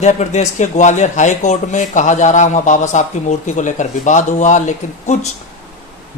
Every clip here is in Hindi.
मध्य प्रदेश के ग्वालियर हाई कोर्ट में कहा जा रहा वहाँ बाबा साहब की मूर्ति को लेकर विवाद हुआ, लेकिन कुछ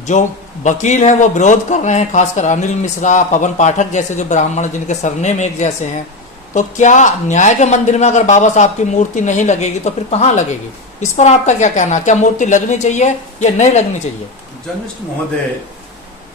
जो वकील हैं वो विरोध कर रहे हैं, खासकर अनिल मिश्रा, पवन पाठक जैसे जो ब्राह्मण जिनके सरनेम एक जैसे हैं। तो क्या न्याय के मंदिर में अगर बाबा साहब की मूर्ति नहीं लगेगी तो फिर कहाँ लगेगी? इस पर आपका क्या कहना है? क्या मूर्ति लगनी चाहिए या नहीं लगनी चाहिए? जर्नलिस्ट महोदय,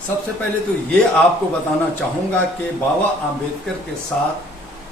सबसे पहले तो ये आपको बताना चाहूंगा कि बाबा आम्बेडकर के साथ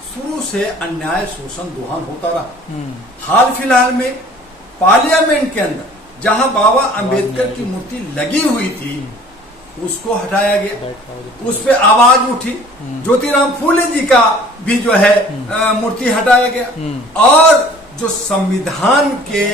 शुरू से अन्याय शोषण दोहन होता रहा। हाल फिलहाल में पार्लियामेंट के अंदर जहां बाबा आम्बेडकर की मूर्ति लगी हुई थी उसको हटाया गया, उस पे आवाज उठी। ज्योतिराम फूले जी का भी जो है मूर्ति हटाया गया। और जो संविधान के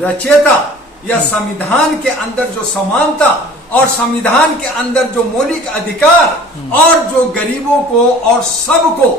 रचयिता या संविधान के अंदर जो समानता और संविधान के अंदर जो मौलिक अधिकार और जो गरीबों को और सबको,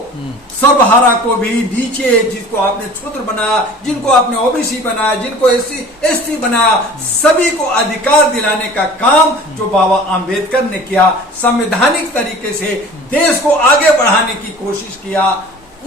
सर्वहारा को भी, नीचे जिसको आपने क्षुद्र बनाया, जिनको आपने ओबीसी बनाया, जिनको एससी एसटी बनाया, सभी को अधिकार दिलाने का काम जो बाबा आम्बेडकर ने किया, संवैधानिक तरीके से देश को आगे बढ़ाने की कोशिश किया,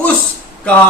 उसका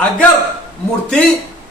अगर मूर्ति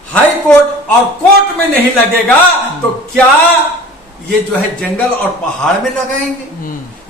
हाई कोर्ट और कोर्ट में नहीं लगेगा तो क्या ये जो है जंगल और पहाड़ में लगाएंगे?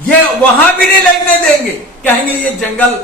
ये वहां भी नहीं लगने देंगे। कहेंगे ये जंगल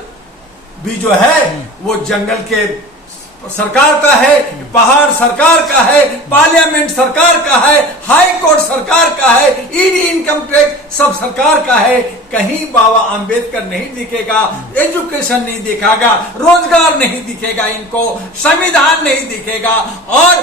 भी जो है वो जंगल के सरकार का है, पहाड़ सरकार का है, पार्लियामेंट सरकार का है, हाई कोर्ट सरकार का है, ईडी इनकम टैक्स सब सरकार का है। कहीं बाबा आम्बेडकर नहीं दिखेगा, एजुकेशन नहीं दिखेगा, रोजगार नहीं दिखेगा, इनको संविधान नहीं दिखेगा, और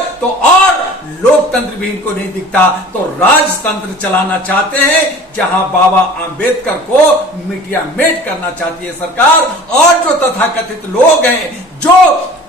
लोकतंत्र भी इनको नहीं दिखता। तो राजतंत्र चलाना चाहते हैं जहां बाबा आम्बेडकर को मीडिया मेट करना चाहती है सरकार। और जो तथाकथित लोग हैं, जो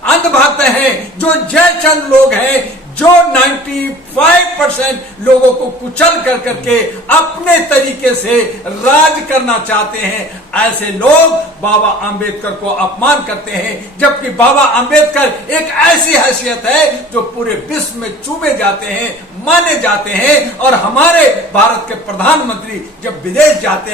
अंधभक्त हैं, जो जयचंद लोग हैं, जो 95% लोगों को कुचल कर करके अपने तरीके से राज करना चाहते हैं, ऐसे लोग बाबा आम्बेडकर को अपमान करते हैं। जबकि बाबा आम्बेडकर एक ऐसी हैसियत है जो पूरे विश्व में चूमे जाते हैं, माने जाते हैं। और हमारे भारत के प्रधानमंत्री जब विदेश जाते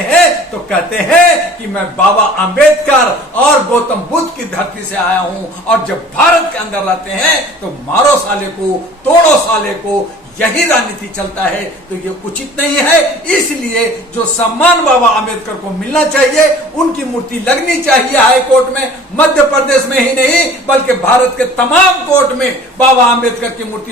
हैं तो कहते हैं कि मैं बाबा आम्बेडकर और गौतम बुद्ध की धरती से आया हूं। और जब भारत के अंदर रहते हैं तो मारो साले को, तोड़ो साले को, यही राजनीति चलता है। तो ये उचित नहीं है। इसलिए जो सम्मान बाबा आम्बेडकर को मिलना चाहिए, उनकी मूर्ति लगनी चाहिए हाई कोर्ट में। मध्य प्रदेश में ही नहीं बल्कि भारत के तमाम कोर्ट में बाबा आम्बेडकर की मूर्ति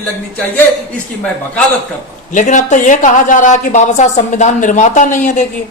लगनी चाहिए, इसकी मैं वकालत करता हूँ। लेकिन अब तो ये कहा जा रहा है कि बाबा साहब संविधान निर्माता नहीं है। देखिए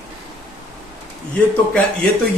ये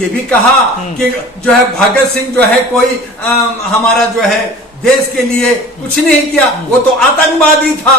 भी कहा कि जो है भगत सिंह जो है कोई हमारा जो है देश के लिए कुछ नहीं किया, वो तो आतंकवादी था।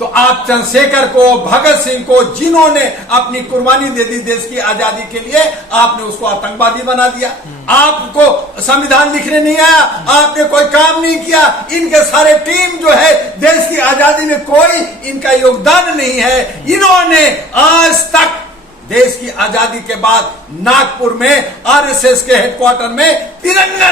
तो आप चंद्रशेखर को, भगत सिंह को, जिन्होंने अपनी कुर्बानी दे दी देश की आजादी के लिए, आपने उसको आतंकवादी बना दिया। आपको संविधान लिखने नहीं आया, आपने कोई काम नहीं किया। इनके सारे टीम जो है देश की आजादी में कोई इनका योगदान नहीं है। इन्होंने आज तक देश की आजादी के बाद नागपुर में आरएसएस के हेडक्वार्टर में तिरंगा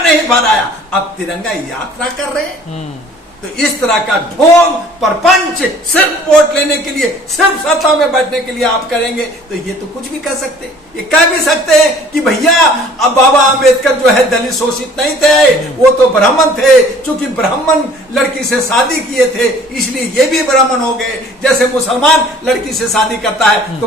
नहीं फहराया, अब तिरंगा यात्रा कर रहे हैं। तो इस तरह का ढोंग परपंच सिर्फ वोट लेने के लिए, सिर्फ सत्ता में बैठने के लिए आप करेंगे तो ये तो कुछ भी कर सकते, ये कह भी सकते हैं कि भैया अब बाबा आम्बेडकर जो है दलित शोषित नहीं थे, वो तो ब्राह्मण थे। चूंकि ब्राह्मण लड़की से शादी किए थे इसलिए ये भी ब्राह्मण हो गए। जैसे मुसलमान लड़की से शादी करता है तो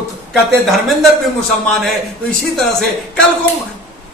कहते धर्मेंद्र भी मुसलमान है। तो इसी तरह से कल को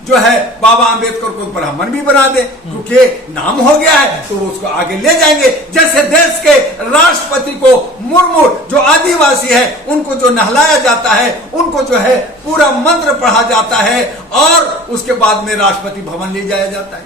जो है बाबा आम्बेडकर को ब्राह्मण भी बना दे, क्योंकि नाम हो गया है तो वो उसको आगे ले जाएंगे। जैसे देश के राष्ट्रपति को मुर्मू जो आदिवासी है उनको जो नहलाया जाता है, उनको जो है पूरा मंत्र पढ़ा जाता है और उसके बाद में राष्ट्रपति भवन ले जाया जाता है,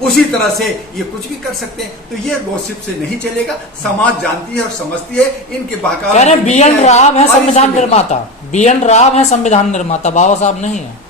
उसी तरह से ये कुछ भी कर सकते हैं। तो ये गॉसिप से नहीं चलेगा। समाज जानती है और समझती है इनके बहकावे। BN राव है संविधान निर्माता, BN राव है संविधान निर्माता, बाबा साहब नहीं है।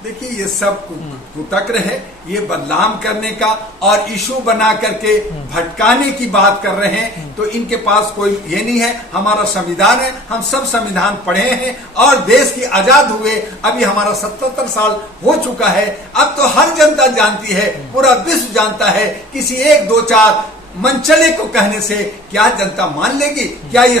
देखिए ये सब कुतक्र है, ये बदनाम करने का और इशू बना करके भटकाने की बात कर रहे हैं। तो इनके पास कोई ये नहीं है। हमारा संविधान है, हम सब संविधान पढ़े हैं और देश की आजाद हुए अभी हमारा 77 साल हो चुका है। अब तो हर जनता जानती है, पूरा विश्व जानता है। किसी 1 2 4 मनचले को कहने से क्या जनता मान लेगी? क्या ये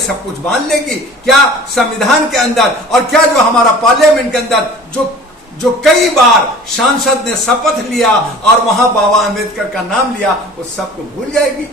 सब कुछ मान लेगी? क्या संविधान के अंदर और क्या जो हमारा पार्लियामेंट के अंदर जो जो कई बार सांसद ने शपथ लिया और वहां बाबा आम्बेडकर का नाम लिया, वो सबको भूल जाएगी?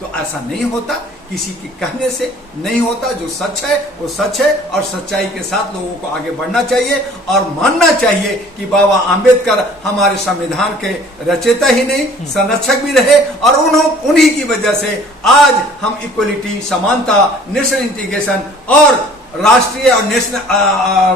तो ऐसा नहीं होता, किसी के कहने से नहीं होता। जो सच है वो सच है, और सच्चाई के साथ लोगों को आगे बढ़ना चाहिए और मानना चाहिए कि बाबा आम्बेडकर हमारे संविधान के रचयिता ही नहीं, संरक्षक भी रहे, और उन्हीं की वजह से आज हम इक्वलिटी, समानता, नेशनल इंटीग्रेशन और राष्ट्रीय और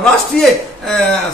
राष्ट्रीय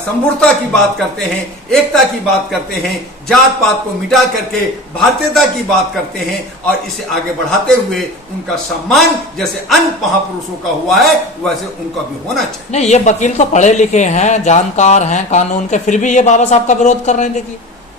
संपूर्णता की बात करते हैं, एकता की बात करते हैं, जात पात को मिटा करके भारतीयता की बात करते हैं, और इसे आगे बढ़ाते हुए उनका सम्मान जैसे अन्य महापुरुषों का हुआ है वैसे उनका भी होना चाहिए। नहीं, ये वकील तो पढ़े लिखे हैं, जानकार हैं कानून के, फिर भी ये बाबा साहब का विरोध कर रहे हैं।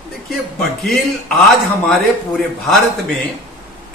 देखिए वकील आज हमारे पूरे भारत में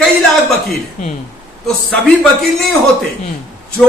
कई लाख वकील हैं, तो सभी वकील नहीं होते। जो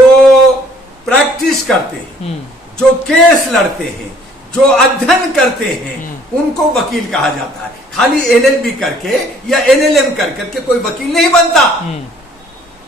प्रैक्टिस करते हैं, जो केस लड़ते हैं, जो अध्ययन करते हैं, उनको वकील कहा जाता है। खाली एलएलबी करके या एलएलएम करके कोई वकील नहीं बनता।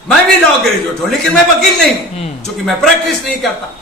मैं भी लॉ ग्रेजुएट हूं, लेकिन मैं वकील नहीं हूं, क्योंकि मैं प्रैक्टिस नहीं करता।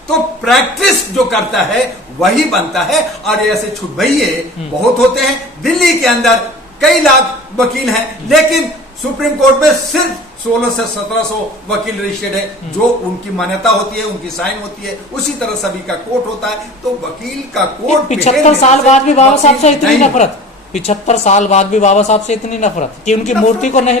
तो प्रैक्टिस जो करता है वही बनता है, और ऐसे छुटभइये बहुत होते हैं। दिल्ली के अंदर कई लाख वकील हैं, लेकिन सुप्रीम कोर्ट में सिर्फ 1600 से 1700 वकील रजिस्टर्ड है, जो उनकी मान्यता होती है, उनकी साइन होती है। उसी तरह सभी का कोर्ट होता है। तो वकील का कोर्ट 75 साल बाद भी बाबा साहब से इतनी नफरत, 75 साल बाद भी बाबा साहब से इतनी नफरत कि उनकी मूर्ति को नहीं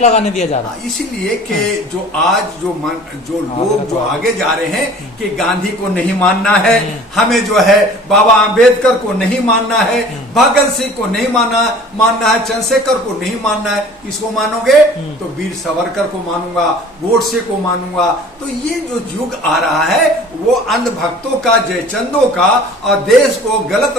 लगाने दिया जा रहा। इसीलिए कि जो आज जो लोग जो आगे जा रहे हैं कि गांधी को नहीं मानना है, हमें जो है बाबा आम्बेडकर को नहीं मानना है, भगत सिंह को नहीं मानना है, चंद्रशेखर को नहीं मानना है, किसको मानोगे? तो वीर सावरकर को मानूंगा, गोडसे को मानूंगा। तो ये जो युग आ रहा है वो अंधभक्तों का, जयचंदों का, और देश को गलत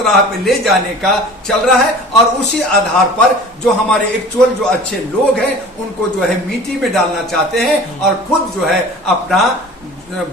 राह पे ले जाने का चल रहा है। और उसी आधार पर जो हमारे एक्चुअल जो अच्छे लोग हैं उनको जो है मिट्टी में डालना चाहते हैं, और खुद जो है अपना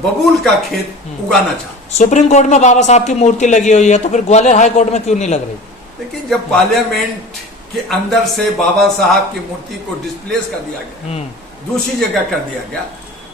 बबूल का खेत उगाना चाहते हैं। सुप्रीम कोर्ट में बाबा साहब की मूर्ति लगी हुई है, तो फिर ग्वालियर हाई कोर्ट में क्यों नहीं लग रही? लेकिन जब पार्लियामेंट के अंदर से बाबा साहब की मूर्ति को डिस्प्लेस कर दिया गया, दूसरी जगह कर दिया गया,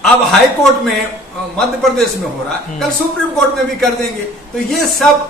अब हाई कोर्ट में मध्य प्रदेश में हो रहा है, कल सुप्रीम कोर्ट में भी कर देंगे। तो ये सब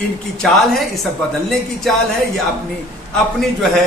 इनकी चाल है, ये सब बदलने की चाल है। ये अपनी जो है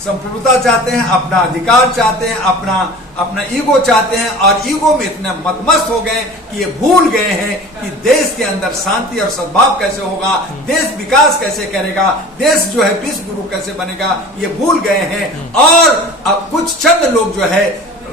संप्रभुता चाहते हैं, अपना अधिकार चाहते हैं, अपना ईगो चाहते हैं, और ईगो में इतने मतमस्त हो गए कि ये भूल गए हैं कि देश के अंदर शांति और सद्भाव कैसे होगा, देश विकास कैसे करेगा, देश जो है विश्व गुरु कैसे बनेगा, ये भूल गए हैं। और अब कुछ चंद लोग जो है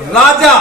राजा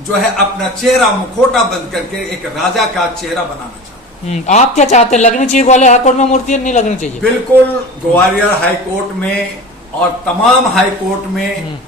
जो है अपना चेहरा मुखोटा बंद करके एक राजा का चेहरा बनाना चाहते हैं। आप क्या चाहते हैं, लगनी चाहिए ग्वालियर हाईकोर्ट में मूर्ति, नहीं लगनी चाहिए? बिल्कुल, ग्वालियर हाईकोर्ट में और तमाम हाई कोर्ट में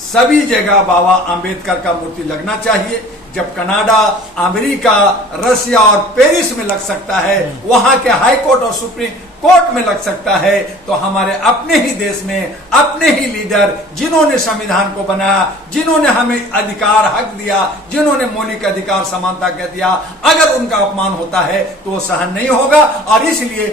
सभी जगह बाबा आम्बेडकर का मूर्ति लगना चाहिए। जब कनाडा, अमेरिका, रशिया और पेरिस में लग सकता है, वहां के हाई कोर्ट और सुप्रीम कोर्ट में लग सकता है, तो हमारे अपने ही देश में अपने ही लीडर, जिन्होंने संविधान को बनाया, जिन्होंने हमें अधिकार हक दिया, जिन्होंने मौलिक अधिकार समानता कह दिया, अगर उनका अपमान होता है तो वो सहन नहीं होगा। और इसलिए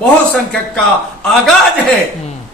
बहुसंख्यक का आगाज है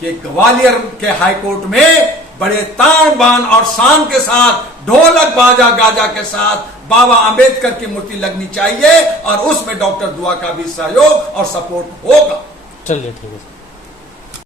कि ग्वालियर के हाई कोर्ट में बड़े तान बान और शान के साथ, ढोलक बाजा गाजा के साथ बाबा आम्बेडकर की मूर्ति लगनी चाहिए, और उसमें डॉक्टर दुआ का भी सहयोग और सपोर्ट होगा। चलिए, ठीक है।